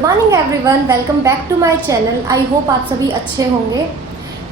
Good morning everyone, welcome back to my channel. I hope आप सभी अच्छे होंगे।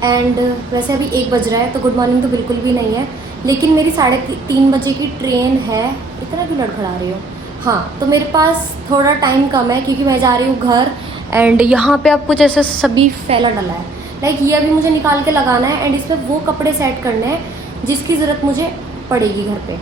एंड वैसे अभी 1 बज रहा है तो गुड मॉर्निंग तो बिल्कुल भी नहीं है, लेकिन मेरी 3:30 बजे की ट्रेन है। इतना क्यों लड़खड़ा रही हो? हाँ, तो मेरे पास थोड़ा टाइम कम है क्योंकि मैं जा रही हूँ घर। एंड यहाँ पे अब कुछ ऐसा सभी फैला डला है, लाइक ये अभी मुझे निकाल के लगाना है एंड इसमें वो कपड़े सेट करने हैं जिसकी ज़रूरत मुझे पड़ेगी घर पे।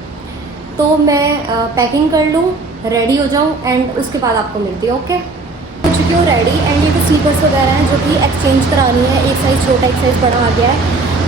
तो मैं पैकिंग कर लूँ, रेडी हो जाऊँ एंड उसके बाद आपको मिलती हूँ। ओके, हो चुकी हूँ रेडी। एंड ये कुछ स्लीपर्स वगैरह हैं जो कि एक्सचेंज करानी है। एक साइज़ छोटा, एक साइज़ बड़ा आ गया है,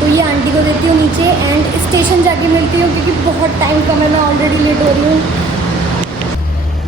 तो ये आंटी को देती हूँ नीचे एंड स्टेशन जाके मिलती हूँ क्योंकि बहुत टाइम कम है, मैं ऑलरेडी लेट हो रही हूँ।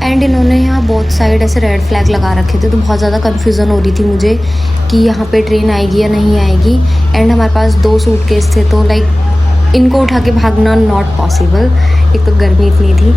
एंड इन्होंने यहाँ बोथ साइड ऐसे रेड फ्लैग लगा रखे थे, तो बहुत ज़्यादा कन्फ्यूज़न हो रही थी मुझे कि यहाँ पे ट्रेन आएगी या नहीं आएगी। एंड हमारे पास 2 सूटकेस थे, तो लाइक इनको उठा के भागना नॉट पॉसिबल, एक तो गर्मी इतनी थी।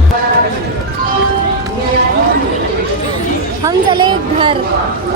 हम चले घर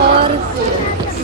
और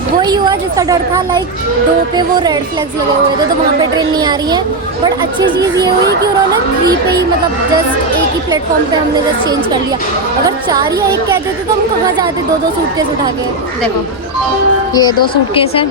वही हुआ जिसका डर था, लाइक 2 पे वो रेड फ्लैग्स लगे हुए थे तो वहाँ पे ट्रेन नहीं आ रही है। बट अच्छी चीज़ ये हुई कि उन्होंने 3 पे ही, मतलब जस्ट एक ही प्लेटफॉर्म पे हमने जस्ट चेंज कर लिया। अगर 4 या 1 कहते थे तो हम कहाँ जाते 2-2 सूटकेस उठा के। देखो ये 2 सूटकेस हैं,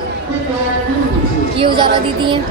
ये उजाला दीदी हैं,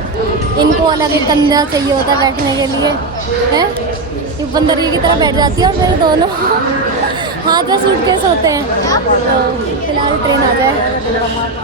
इनको अलग एक कंधा चाहिए होता है बैठने के लिए, है ये बंदरिए की तरह बैठ जाती है और मेरे दोनों हाथ में सूटकेस होते हैं। तो फिलहाल ट्रेन आ जाए,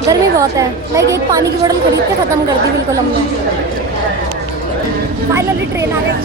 गर्मी बहुत है, लाइक एक पानी की बोतल खरीद के ख़त्म कर दी बिल्कुल हमने। फाइनली ट्रेन आ गई।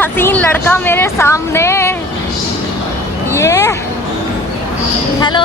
हसीन लड़का मेरे सामने, ये हेलो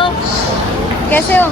कैसे हो?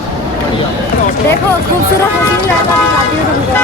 देखो खूबसूरत हसीन लड़का दिखाती हूँ तुमको।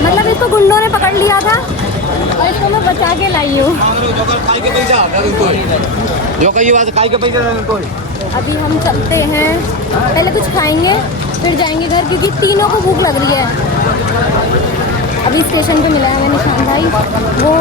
मतलब इसको गुंडों ने पकड़ लिया था और इसको मैं बचा के लाई हूँ। अभी हम चलते हैं, पहले कुछ खाएंगे फिर जाएंगे घर क्योंकि तीनों को भूख लग रही है। अभी स्टेशन पे मिला है हमें निशान भाई, वो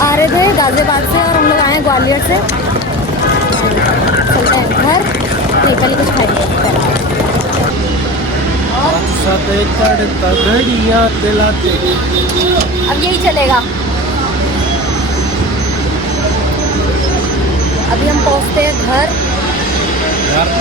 आ रहे थे गाजियाबाद से और हम लोग आए हैं ग्वालियर से। चलते हैं घर, नहीं पहले कुछ खाएंगे। अब यही चलेगा। अभी हम पहुंचते हैं घर,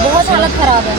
बहुत हालत ख़राब है,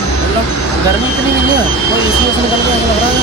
गर्मी इतनी नहीं है, कोई इसी से निकल के लग रहा है।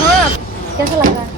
हाँ कैसा लग रहा है?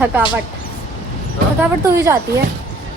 थकावट तो हो जाती है।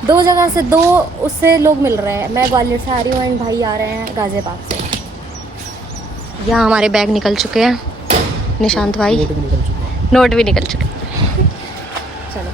2 जगह से 2 उससे लोग मिल रहे हैं, मैं ग्वालियर से आ रही हूँ एंड भाई आ रहे हैं गाजियाबाद से। यहाँ हमारे बैग निकल चुके हैं, निशांत भाई नोट भी निकल चुके हैं। चलो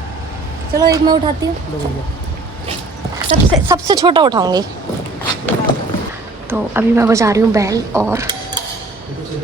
चलो एक मैं उठाती हूँ, सबसे छोटा उठाऊंगी। तो अभी मैं बजा रही हूँ बैल और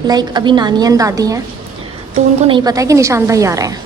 लाइक अभी नानी एंड दादी हैं तो उनको नहीं पता है कि निशांत भाई आ रहे हैं।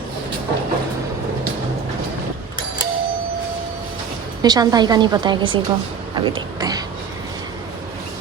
निशांत भाई का नहीं पता है किसी को। अभी देखते हैं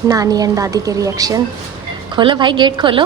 नानी एंड दादी के रिएक्शन। खोलो भाई, गेट खोलो।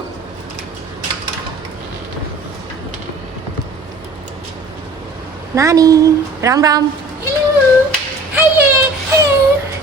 नानी राम राम।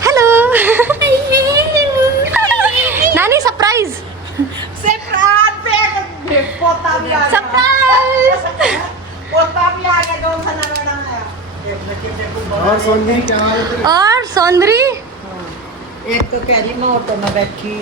हेलो नानी सरप्राइज। और सौंदरी एक तो कह रही मैं ऑटो में बैठी,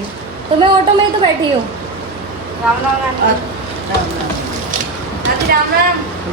तो मैं ऑटो में ही तो बैठी हूँ। राम राम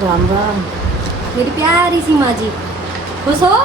राम राम मेरी प्यारी सी माँ जी, खुश हो?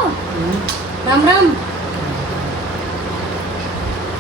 राम राम।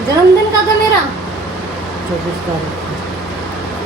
जन्मदिन का था मेरा, 24 तारीख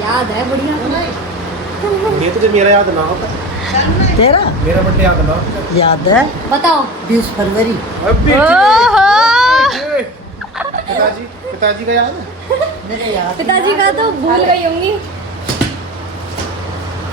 याद है बढ़िया। ये तुझे मेरा याद ना होता, तेरा मेरा बर्थडे याद ना याद है? बताओ। 20 फरवरी। पिताजी का याद है? मेरे याद पिताजी का तो भूल गई होंगी।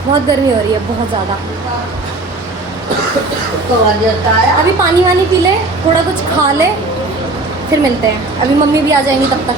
बहुत गर्मी हो रही है, बहुत ज़्यादा। अभी पानी वानी पी ले, थोड़ा कुछ खा ले, फिर मिलते हैं। अभी मम्मी भी आ जाएंगी तब तक।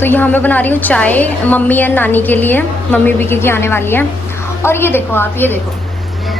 तो यहाँ मैं बना रही हूँ चाय मम्मी और नानी के लिए। मम्मी भी क्योंकि आने वाली है। और ये देखो आप, ये देखो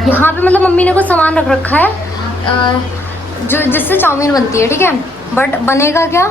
यहाँ पे मतलब मम्मी ने कुछ सामान रख रखा है जो जिससे चाउमीन बनती है, ठीक है। बट बनेगा क्या,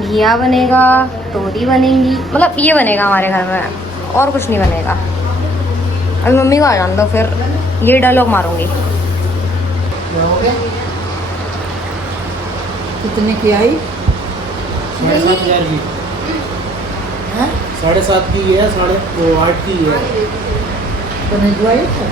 घिया बनेगा, तोरी बनेंगी, मतलब ये बनेगा हमारे घर में, और कुछ नहीं बनेगा। अभी मम्मी को आ जान दो, फिर ये डायलॉग मारूंगी। क्या हो गया? कितने की आई? 7,500 की। हैं? 7.5 की है, 8.5 की है। तो नहीं जो आई था?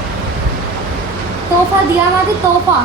तोहफा दिया मादी, तोहफा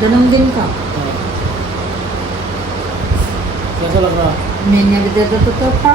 जन्मदिन का कैसा लग रहा? मैंने भी दे दो तो तोहफा।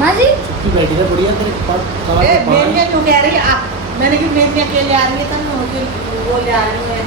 माँ जी। की बैठी है बढ़िया तेरे पास सवाल ए के पास। मैंने क्यों कह रही है? मैंने कि मैंने के ले आ रही है तब ना मुझे वो ले आ रही है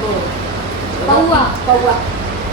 वो पौवा। पौवा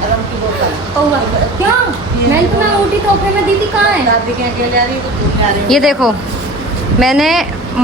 रम की बोतल। पौवा क्या? मैंने तुम्हें अंगूठी तोहफे में दी थी, कहाँ है? दादी के अकेले ले आ रही है तो तुम ले आ रही हो। ये देखो, मैंने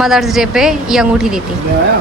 मदर्स डे पे ये अंगूठी दी थी। ले आया?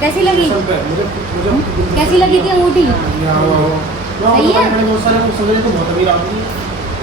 कैसी लगी? मुझे कैसी लगी थी अंगूठी? सही है? बहुत सारे लोग समझे तो बहुत अमीर आदमी है।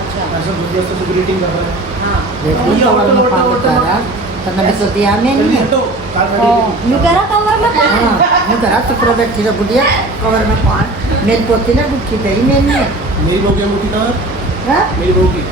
अच्छा ऐसा दुनिया से ग्रीटिंग कर रहा है। हाँ देखो, देखो ये कवर में होटल, पाप होटल, बता रहा तन्ने भी तो दिया मैंने। तो कार खड़ी है। यू कह रहा कवर में पान? हाँ मैं करा तो पूरा बैठी रहा बुढ़िया कवर में पान मेरी पोती ने गुच्छी गई मैंने। मेरी बहू की अंगूठी कहाँ? हाँ मेरी बहू की।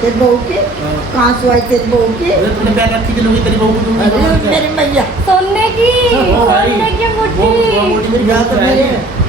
तेरी बहू की हाँ। कहाँ से आई तेरी बहू की? अरे तूने बैग रखी थी लोगी तेरी बहू को दूंगी अरे मेरी मैया सोने की, ओ भाई, सोने की वो अंगूठी। अंगूठी मेरी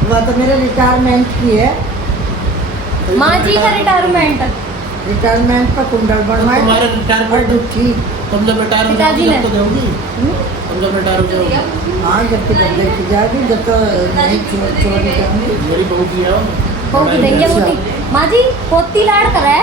वह तो मेरे रिटायरमेंट की है। माँ जी का रिटायरमेंट। रिटायरमेंट का कुंडल बनवाए तुम्हारे और रिटायरमेंट गुच्छी। तुम जब रिटायर हो पिताजी जाओगी ने। तब तो दोगी। हम्म? तुम जब रिटायर हो जाओगी हाँ जब तक जब देखी जाएगी जब तो नहीं चोरी करूँगी। मेरी बहू की है बहू की देंगे अंगूठी। माँ जी पोती लाड़ कर है,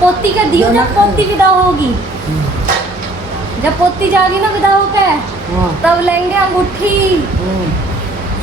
पोती का दियो जब पोती विदा होगी। जब पोती जाएगी ना विदा होकर, हाँ तब लेंगे अंगूठी।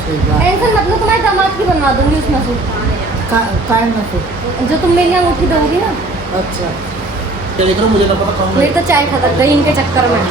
सही बात। टेंशन मत लो, तुम्हारे दामाद की बनवा दूंगी उसमें से, काय में से? जो तुम मेरी अंगूठी दोगी ना। अच्छा क्या देख रहे हो मुझे ना पता खाऊंगा। मेरी तो चाय खतक गई इनके चक्कर में।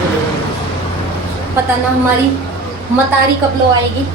पता ना हमारी मतारी कब लो आएगी।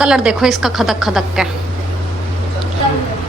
कलर देखो इसका खदक खदक का।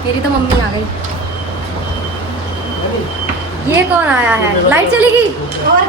मेरी तो मम्मी आ गई। ये कौन आया है? लाइट चली गई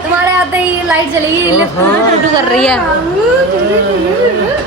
तुम्हारे आते ही, लाइट चली गई। लिफ्ट टू कर रही है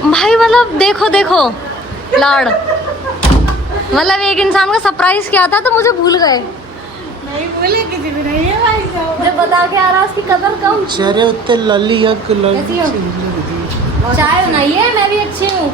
भाई। मतलब देखो देखो लाड़, मतलब एक इंसान का सरप्राइज किया था तो मुझे भूल गए। नहीं बोले किसी भी नहीं है भाई साहब। जब बता के आ रहा उसकी कदर कम। चेहरे उत्ते लाली अक कैसी हो? चाय बनाई है, मैं भी अच्छी हूँ।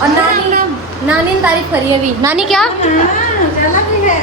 और नानी ने तारीफ करी है अभी। नानी क्या? चला भी है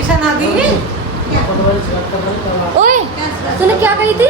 ईशा नादी ओए तूने क्या कही थी?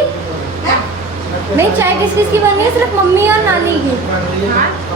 नहीं चाय किस किस की बनी है? सिर्फ मम्मी और नानी की।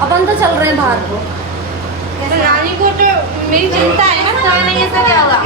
अपन तो चल रहे हैं बाहर। रानी को तो मेरी चिंता है ना, चाय नहीं ऐसा क्या होगा?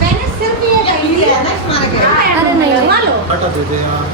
मैंने सिर्फ ये कही है ना तुम्हारे के। अरे नहीं लो हटा दे दे यार।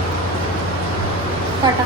काटा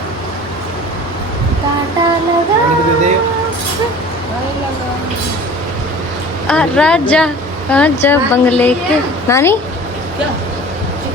काटा लगा दे दे। राजा राजा बंगले के। नानी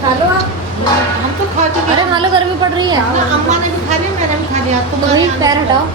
खा लो आप। हम तो खा चुके अरे खा लो, गर्मी पड़ रही है। हैं। अम्मा ने भी खा लिया मैंने भी खा लिया। तो तुम्हारे भाई पैर हटाओ,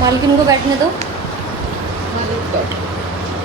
मालकिन को बैठने दो।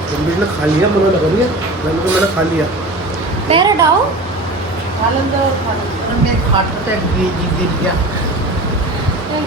तुमने ना खा लिया, मुझे लगा लिया मैंने खा लिया। पैर हटाओ। खा लो तो खा लो। मेरे खाट पे बीज गिर गया।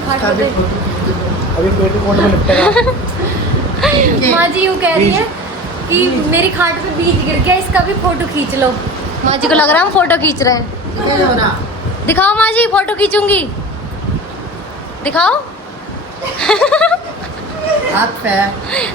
खाट पे दे। अभी पेटी कोट में लिपटेगा। माँ जी यूँ कह रही है कि मेरी खाट पे बीज गिर गया, इसका भी फोटो खींच लो। माँ जी को लग रहा है हम फोटो खींच रहे हैं। क्या हो रहा? दिखाओ माँ जी, फोटो खींचूंगी। दिखाओ हाथ पे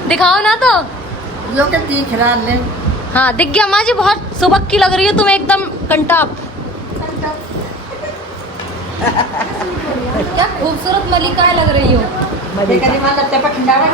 दिखाओ ना तो। जो के दिख रहा ले। हाँ दिख गया माँ जी, बहुत सुबह की लग रही हो तुम, एकदम कंटाप। क्या खूबसूरत मलिका लग रही हो। मजे का दिमाग लगता है पर ठंडा है।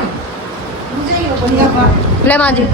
ले माँ जी।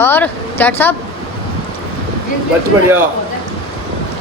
और जाट साहब बच बढ़िया।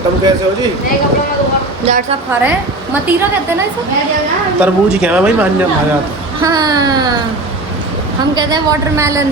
तुम कैसे हो जी? जाट साहब खा रहे हैं, मतीरा कहते हैं ना इसे। तरबूज क्या है भाई? मान जा हमारे हाँ हम कहते हैं वाटरमेलन।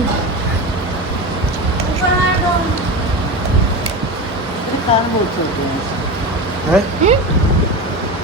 कान बहुत छोटे हैं। हैं?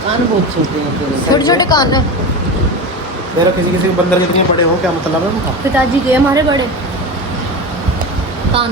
कान बहुत छोटे हैं तेरे। छोटे छोटे कान है। मेरा किसी किसी के बंदर जितने बड़े हो क्या मतलब है उनका? पिताजी के हमारे बड़े। पान।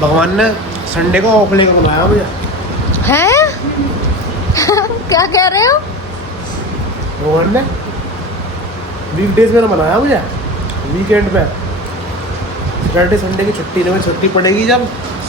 भगवान ने संडे को ऑफ लेकर बनाया मुझे। हैं? क्या कह रहे हो? भगवान ने वीकडेज में बनाया मुझे, वीकेंड पे सैटरडे संडे की छुट्टी में छुट्टी पड़ेगी जब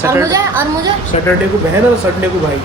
और मुझे सैटरडे को बहन और संडे को भाई।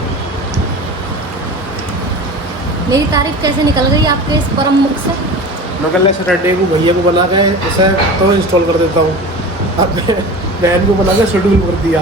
मेरी तारीफ कैसे निकल गई आपके इस परम मुख से? मैं कल सैटरडे को भैया को बना के इसे तो इंस्टॉल कर देता हूँ, अब बहन को बना के शेड्यूल कर दिया।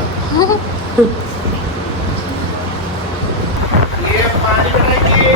ये पानी बनाएगी,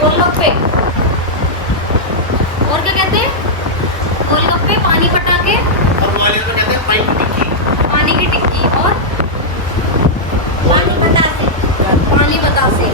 गोलगप्पे। और क्या कहते हैं? गोलगप्पे, पानी पटाखे, और वाले को कहते हैं पानी की टिक्की और पानी बतासे। पानी बतासे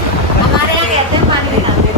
हमारे यहाँ कहते हैं पानी बतासे।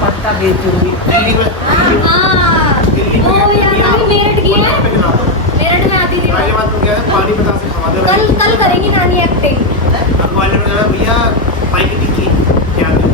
पत्ता बेचूंगी। हाँ, वो यार अभी मेरठ की है, मेरठ में आती थी। पानी बता से खवा दे। कल करेंगी नानी एक्टिंग। और वाले ने भैया पाई की टिक्की क्या दे,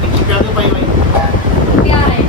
टिक्की क्या दे पाई भाई प्यार है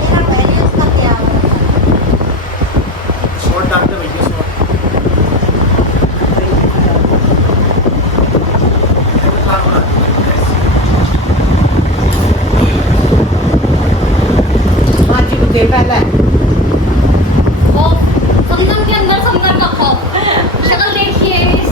मेरा पहले उसका प्यार है। शॉट डाल दे भैया शॉट। हाँ जी मुझे पहला है। खौफ, समदम के अंदर समदम का खौफ। शक्ल देखिए इस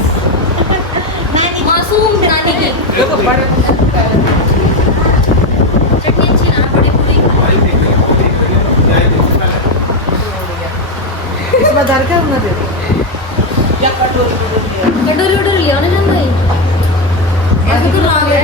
मासूम नानी की। देखो बड़े चटनी अच्छी ना बड़ी पूरी। इसमें डाल के हमने दे दी या कटोरी वटोरी लिया ना जन भाई, ऐसे तो लाग है।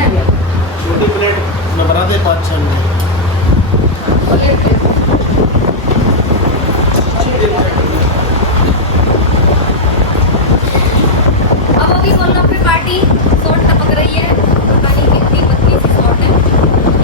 छोटी प्लेट में बना दे 5-6 में। अब अभी गोलगप्पे पार्टी शॉट टपक रही है, पता नहीं कितनी पतली सी शॉट है,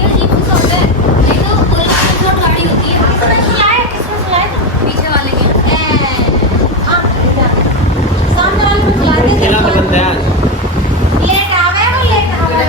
ये अजीब सी शॉट है। नहीं तो गोलगप्पे शॉट गाड़ी होती है। किसने सुलाया? किसने सुलाया? पीछे वाले के हाँ, सामने वाले को सुला दे। केला का बनता है आज। लेट आवे वो लेट आवे।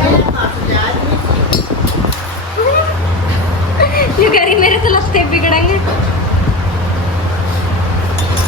ये कह रही मेरे तो लस्ते बिगड़ेंगे।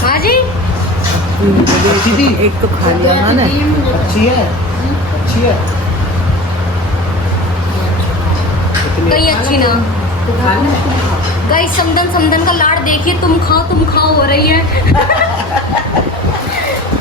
हाँ जी दीदी एक तो खा लिया मैंने। अच्छी है, अच्छी है। कहीं अच्छी ना गाइस। समदन समदन का लाड़ देखिए, तुम खाओ हो रही है।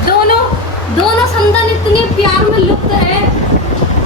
दोनों समदन इतने प्यार में लुप्त है,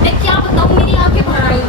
मैं क्या बताऊं, मेरी आंखें भर आई।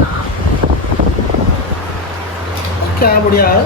क्या बढ़िया है।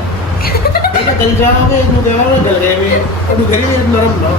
ये गल जाओगे इसमें देवाल गल गए वे अब घर में नरम ना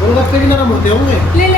गोलगप्पे भी नरम होते होंगे। ले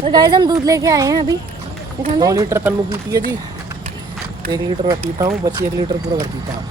तो गाइस हम दूध लेके आए हैं अभी। 2 लीटर तन्नू पीती है जी, 1 लीटर मैं पीता हूँ, बची 1 लीटर पूरा कर पीता हूँ।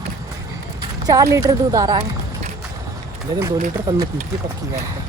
4 लीटर दूध आ रहा है, लेकिन 2 लीटर तन्नू पीती है, पक्की बात है।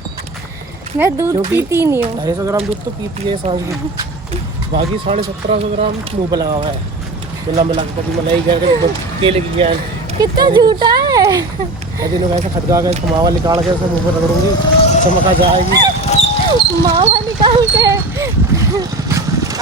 मैं दूध पीती ही नहीं हूँ। 250 ग्राम दूध तो पीती है सांझ की, बाकी 1750 ग्राम मुँह पर लगा हुआ है। मिला के कभी मलाई गया, केले की गया, कितना झूठा है। कभी लोग ऐसा खटका के मावा निकाल के मुँह पर रगड़ूंगी, चमका जाएगी। मावा निकाल के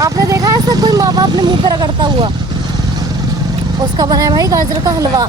आपने देखा है सब कोई मावा अपने मुंह पे रगड़ता हुआ? उसका बना है भाई गाजर का हलवा,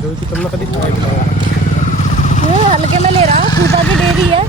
जो कि तुमने कभी खाया भी नहीं। हल्के में ले रहा, खूबा की डेरी है।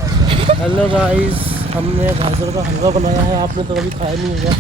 हेलो गाइस, हमने गाजर का हलवा बनाया है, आपने तो कभी खाया नहीं होगा।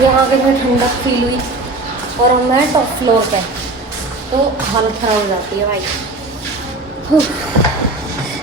यहाँ के थोड़ी ठंडक फील हुई और हम हैं टॉप फ्लोर पे, तो हालत खराब हो जाती है भाई।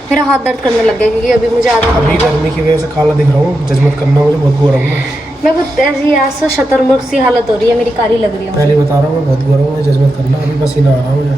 मेरा हाथ दर्द करने लग गया क्योंकि अभी मुझे आदत अभी गर्मी की वजह से काला दिख रहा हूँ, जजमेंट करना, मुझे बहुत गोरा हूँ मैं कुछ ऐसी आज से शतरमुर्ग सी हालत हो रही है, मेरी कारी लग रही है। पहले बता रहा हूँ मैं बहुत गोरा हूँ, मैं जजमेंट करना, अभी पसीना आ रहा है मुझे।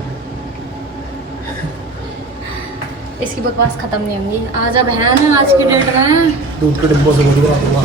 इसकी बकवास खत्म नहीं होंगी। आज अब है ना, आज की डेट में दूध के डिब्बों से बोल दूँगा।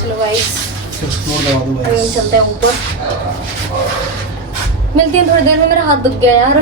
चलो गाइस दवा दूँगा। अभी हम चलते हैं ऊपर, मिलती हैं थोड़ी देर में। मेरा हाथ दुख गया यार।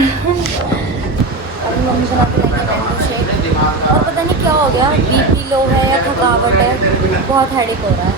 अभी मम्मी बना के लेके मैंगो शेक, और पता नहीं क्या हो गया, बीपी लो है या थकावट है, बहुत हेडेक हो रहा है।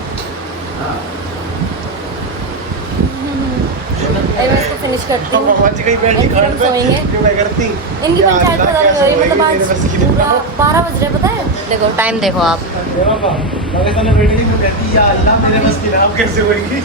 अभी मैं इसको फिनिश करती हूँ, मच गई बैठी फिर हम खाट पे सोएंगे। क्यों मैं करती इनकी या पंचायत अल्लाह, खत्म कैसे हो रही, होएगी मतलब मेरे बस की आज नहीं। पूरा 12 बज रहे, पता है? देखो टाइम देखो आप। देखो बाबा, पाकिस्तान में बैठी थी, मैं कहती या अल्लाह मेरे बस की ना, अब कैसे होएगी।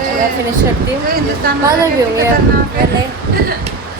मैं फिनिश करती हूँ, हिंदुस्तान में बाद में भी होंगे अब पहले,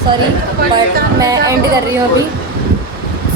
सॉरी बट मैं एंड कर रही हूँ अभी।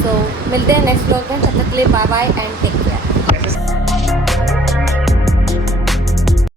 सो मिलते हैं नेक्स्ट व्लॉग में, तब तक के लिए bye bye and take care.